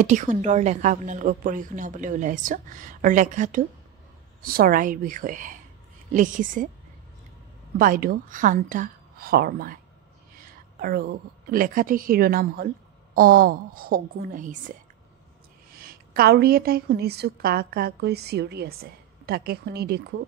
এটি সুন্দৰ লেখা আপোনালোকক পঢ়ি শুনাবলৈ ওলাইছোঁ আৰু লেখাটো চৰাইৰ বিষয়ে লিখিছে বাইদেউ শান্তা শৰ্মাই আৰু লেখাটিৰ শিৰোনাম হ'ল শগুন আহিছে। কাউৰী এটাই শুনিছোঁ কা কাকৈ চিঞৰি আছে, তাকে শুনি দেখোঁ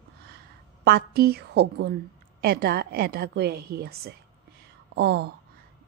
পাতি শগুন এটা এটাকৈ আহি আছে।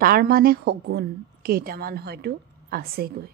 তাৰ মানে শগুন কেইটামান হয়তো আছেগৈ।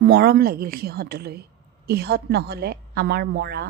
মৰম লাগিল সিহঁতলৈ। ইহঁত নহ'লে আমাৰ মৰা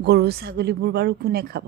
গৰু ছাগলীবোৰ বাৰু কোনে খাব?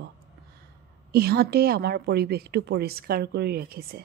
ইহঁতেই আমাৰ পৰিৱেশটো পৰিষ্কাৰ কৰি ৰাখিছে,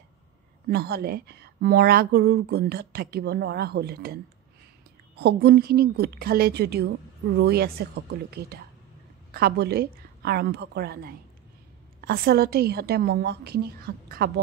নহ'লে মৰা গৰুৰ গোন্ধত থাকিব নোৱাৰা হ'লহেঁতেন। শগুনখিনি গোট খালে যদিও ৰৈ আছে সকলোকেইটা, খাবলৈ আৰম্ভ কৰা নাই। আচলতে ইহঁতে মঙহখিনি খাব,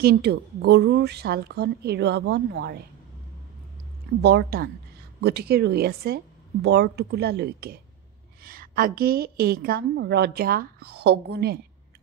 কিন্তু গৰুৰ ছালখন এৰুৱাব নোৱাৰে, বৰ টান, গতিকে ৰৈ আছে বৰটোকোলালৈকে। আগেয়ে এই কাম ৰজা শগুনে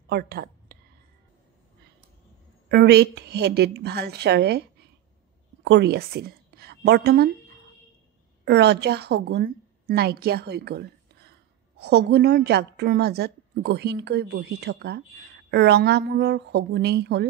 অৰ্থাৎ ৰেড হেডেড ভালচাৰে কৰি আছিল। বৰ্তমান ৰজা শগুন নাইকিয়া হৈ গ'ল। শগুনৰ জাকটোৰ মাজত গহীনকৈ বহি থকা ৰঙা মূৰৰ শগুনেই হ'ল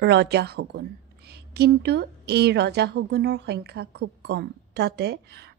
ৰজা শগুন। কিন্তু এই ৰজা শগুনৰ সংখ্যা খুব কম। তাতে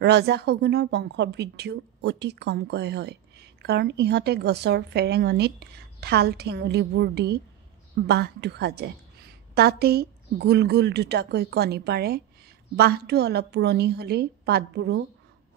ৰজা শগুনৰ বংশবৃদ্ধিও অতি কমকৈ হয়, কাৰণ ইহঁতে গছৰ ফেৰেঙনিত ঠাল ঠেঙুলিবোৰ দি বাঁহটো সাজে। তাতেই গোল গোল দুটাকৈ কণী পাৰে। বাঁহটো অলপ পুৰণি হ'লেই পাতবোৰো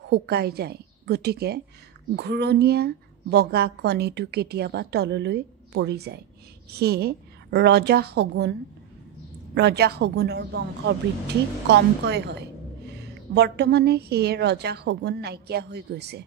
শুকাই যায়, গতিকে ঘূৰণীয়া বগা কণীটো কেতিয়াবা তললৈ পৰি যায়। সেয়ে ৰজা শগুনৰ বংশবৃদ্ধি কমকৈ হয়। বৰ্তমানে সেয়ে ৰজা শগুন নাইকিয়া হৈ গৈছে।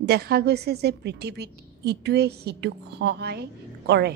দেখা গৈছে যে পৃথিৱীত ইটোৱে সিটোক সহায় কৰে।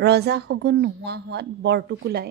ৰজা শগুন নোহোৱা হোৱাত বৰটোকোলাই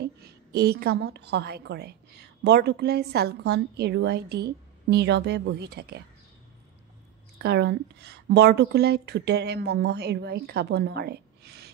এই কামত সহায় কৰে। বৰটোকোলাই ছালখন এৰুৱাই দি নীৰৱে বহি থাকে, কাৰণ বৰটোকোলাই ঠোঁটেৰে মঙহ এৰুৱাই খাব নোৱাৰে।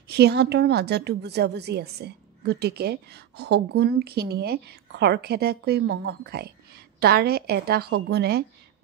সিহঁতৰ মাজতো বুজাবুজি আছে, গতিকে শগুনখিনিয়ে খৰখেদাকৈ মঙহ খায়। তাৰে এটা শগুনে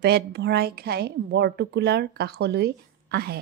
পেট ভৰাই খাই বৰটোকোলাৰ কাষলৈ আহে।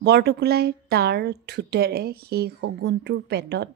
বৰটোকোলাই তাৰ ঠোঁটেৰে সেই শগুনটোৰ পেটত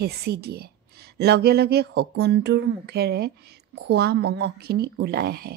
হেঁচি দিয়ে। লগে লগে শগুনটোৰ মুখেৰে খোৱা মঙহখিনি ওলাই আহে।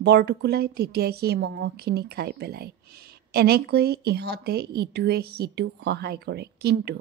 বৰটোকোলাই তেতিয়া সেই মঙহখিনি খাই পেলায়। এনেকৈ ইহঁতে ইটোৱে সিটোক সহায় কৰে। কিন্তু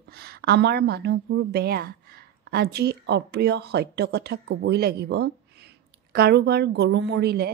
আমাৰ মানুহবোৰ বেয়া। আজি অপ্ৰিয় সত্য কথা ক'বই লাগিব। কাৰোবাৰ গৰু মৰিলে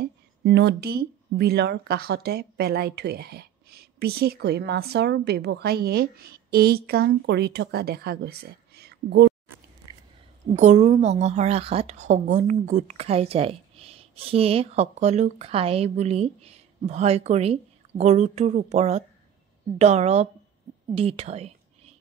নদী বিলৰ কাষতে পেলাই থৈ আহে। বিশেষকৈ মাছৰ ব্যৱসায়ীয়ে এই কাম কৰি থকা দেখা গৈছে। গৰুৰ মঙহৰ আশাত শগুন গোট খাই যায়। সেয়ে সকলো খায় বুলি ভয় কৰি গৰুটোৰ ওপৰত দৰব দি থয়।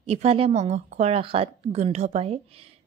ইফালে মঙহ খোৱাৰ আশাত গোন্ধ পাই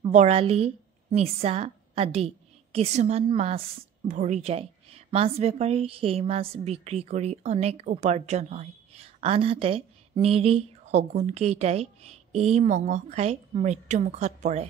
বৰালি, নিচা আদি কিছুমান মাছ ভৰি যায়। মাছ বেপাৰীৰ সেই মাছ বিক্ৰী কৰি অনেক উপাৰ্জন হয়। আনহাতে নিৰীহ শগুনকেইটাই এই মঙহ খাই মৃত্যুমুখত পৰে।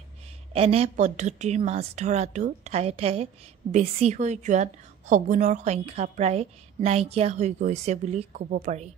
এনে পদ্ধতিৰ মাছ ধৰাটো ঠায়ে ঠায়ে বেছি হৈ যোৱাত শগুনৰ সংখ্যা প্ৰায় নাইকিয়া হৈ গৈছে বুলি ক'ব পাৰি।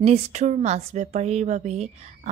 নিষ্ঠুৰ মাছ বেপাৰীৰ বাবেই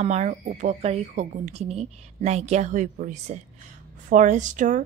আমাৰ উপকাৰী শগুনখিনি নাইকিয়া হৈ পৰিছে। ফৰেষ্টৰ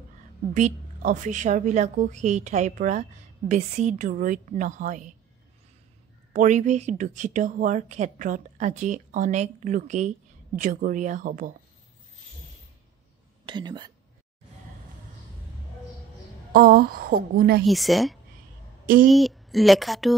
বিট অফিচাৰবিলাকো সেই ঠাইৰ পৰা বেছি দূৰৈত নহয়। পৰিৱেশ দূষিত হোৱাৰ ক্ষেত্ৰত আজি অনেক লোকেই জগৰীয়া হ'ব। ধন্যবাদ। শগুন আহিছে, এই লেখাটো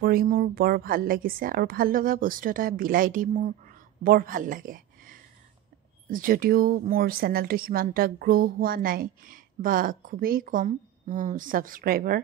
পঢ়ি মোৰ বৰ ভাল লাগিছে আৰু ভাল লগা বস্তু এটা বিলাই দি মোৰ বৰ ভাল লাগে। যদিও মোৰ চেনেলটো সিমান এটা গ্ৰ' হোৱা নাই বা খুবেই কম ছাবস্ক্ৰাইবাৰ,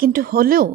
কিন্তু হ'লেও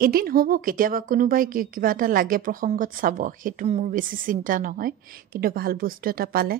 এদিন হ'ব, কেতিয়াবা কোনোবাই কিবা এটা লাগে প্ৰসংগত চাব, সেইটো মোৰ বেছি চিন্তা নহয়। কিন্তু ভাল বস্তু এটা পালে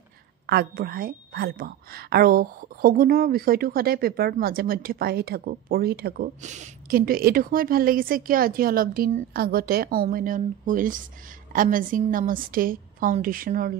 আগবঢ়াই ভাল পাওঁ। আৰু শগুনৰ বিষয়টো সদায় পেপাৰত মাজে মধ্যে পায়েই থাকোঁ, পঢ়ি থাকোঁ। কিন্তু এইটো সময়ত ভাল লাগিছে কিয়, আজি অলপ দিন আগতে ওমেন অন হুইলছ এমেজিং নামাষ্টে ফাউণ্ডেশ্যনৰ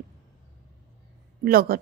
লগত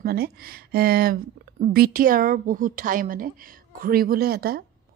BTRৰ বহুত ঠাই মানে ঘূৰিবলৈ এটা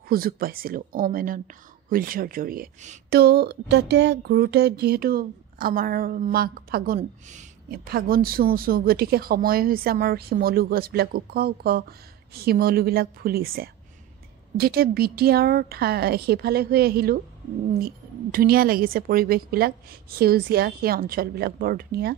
সুযোগ পাইছিলোঁ ওমেন অন হুইলচেয়াৰ জৰিয়ে তো তাতে ঘূৰোঁতে যিহেতু আমাৰ মাঘ ফাগুন চুওঁ গতিকে সময় হৈছে আমাৰ শিমলু গছবিলাক ওখ ওখ শিমলুবিলাক ফুলিছে যেতিয়া BTRৰ সেইফালে হৈ আহিলোঁ ধুনীয়া লাগিছে পৰিৱেশবিলাক সেউজীয়া সেই অঞ্চলবিলাক বৰ ধুনীয়া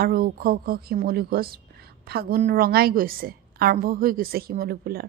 আৰু ওখ ওখ শিমলু গছ ফাগুন ৰঙাই গৈছে আৰম্ভ হৈ গৈছে শিমলু ফুলাৰ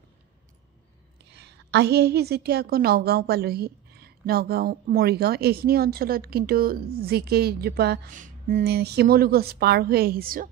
আহি যেতিয়া আকৌ নগাঁও পালোহি নগাঁও মৰিগাঁও এইখিনি অঞ্চলত কিন্তু যিকেইজোপা শিমলু গছ পাৰ হৈ আহিছোঁ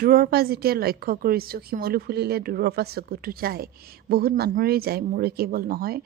দূৰৰ পৰা যেতিয়া লক্ষ্য কৰিছোঁ শিমলু ফুলিলে দূৰৰ পৰা চকুটো যায় বহুত মানুহৰেই যায় মোৰে কেৱল নহয়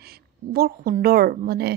বৰ সুন্দৰ মানে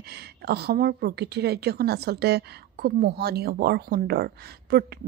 অসমৰ প্ৰকৃতি ৰাজ্যখন আচলতে খুব মোহনীয় বৰ সুন্দৰ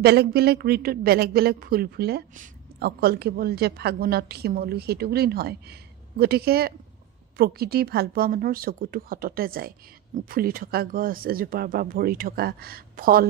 বেলেগ বেলেগ ঋতুত বেলেগ বেলেগ ফুল ফুলে অকল কেৱল যে ফাগুনত শিমলু সেইটো বুলি নহয় গতিকে প্ৰকৃতি ভাল পোৱা মানুহৰ চকুটো সততে যায় ফুলি থকা গছ এজোপাৰ বা ভৰি থকা ফল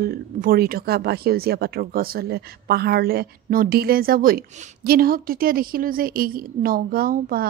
ভৰি থকা বা সেউজীয়া পাতৰ গছ হ'লে পাহাৰলৈ নদীলৈ যাবই যি নহওক তেতিয়া দেখিলোঁ যে এই নগাঁও বা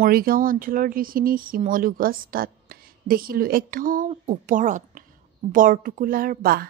মৰিগাঁও অঞ্চলৰ যিখিনি শিমলু গছ তাত দেখিলোঁ একদম ওপৰত বৰটোকোলাৰ বাঁহ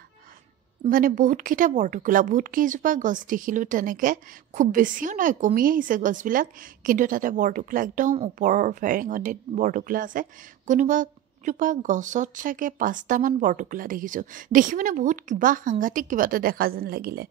মানে বহুতকেইটা বৰটোকোলা বহুতকেইজোপা গছ দেখিলোঁ তেনেকৈ খুব বেছিও নহয় কমি আহিছে গছবিলাক কিন্তু তাতে বৰটোকোলা একদম ওপৰৰ ফেৰেঙনিত বৰটোকোলা আছে কোনোবাজোপা গছত চাগে 5টামান বৰটোকোলা দেখিছোঁ দেখি মানে বহুত কিবা সাংঘাতিক কিবা এটা দেখা যেন লাগিলে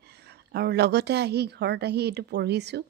আৰু লগতে ঘৰত আহি এইটো পঢ়িছোঁ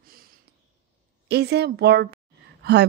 এই যে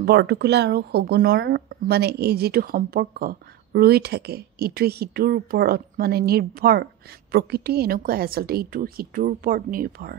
বৰটোকোলা আৰু শগুনৰ মানে এই যিটো সম্পৰ্ক ৰৈ থাকে ইটোৱে সিটোৰ ওপৰত মানে নিৰ্ভৰ প্ৰকৃতি এনেকুৱাই আচলতে ইটোৰ সিটোৰ ওপৰত নিৰ্ভৰ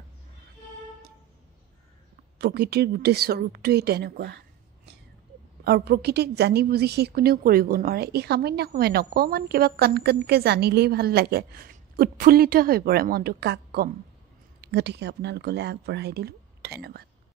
প্ৰকৃতিৰ গোটেই স্বৰূপটোৱেই তেনেকুৱা আৰু প্ৰকৃতিক জানি বুজি শেষ কোনেও কৰিব নোৱাৰে এই সামান্য সময় অকণমান কিবা কণকৈ জানিলেই ভাল লাগে উৎফুল্লিত হৈ পৰে মনটো কাক ক'ম গতিকে আপোনালোকলৈ আগবঢ়াই দিলোঁ ধন্যবাদ